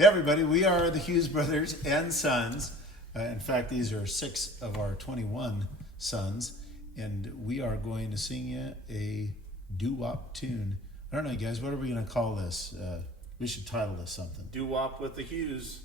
Hey everybody, we are the Hughes brothers and sons. In fact, these are 6 of our 21 sons, and we are going to sing you a doo-wop tune. I don't know, guys, what are we going to call this? We should title this something. Doo-wop with the Hughes.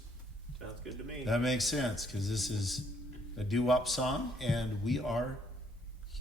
Sounds good to me. That makes sense, because this is a doo-wop song, and we are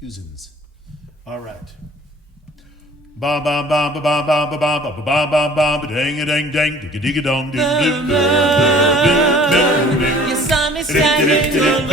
Hughesans. All right. Ba ba ba ba ba ba ba ba ba ba ba ba ba dang a dang dang digga digga dong ding ding ding. You saw me standing alone,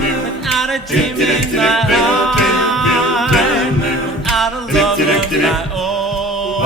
without a dream in my heart, without a love of my own.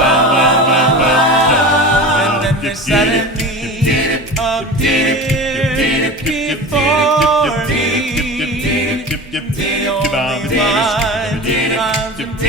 And then there suddenly appeared before me the only one I've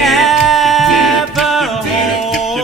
ever hold.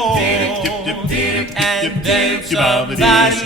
And then somebody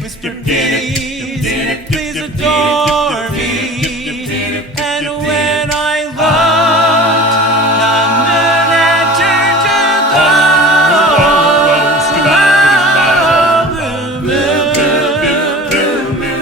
whispered, please adore me. And when I looked, the moon had turned to gold.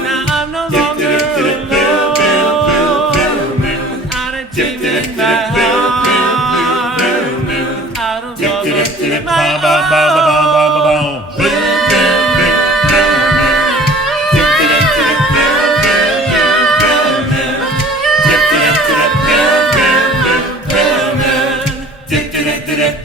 Now I'm no longer alone, without a dream in my heart, without a love of my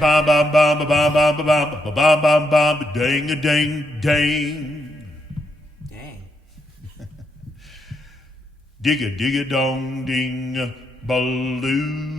Ba ba ba ba ba ba ba ba ba ba ba ba dang a dang dang. Dang. Digga digga dong ding balloon.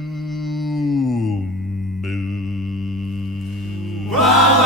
Wow.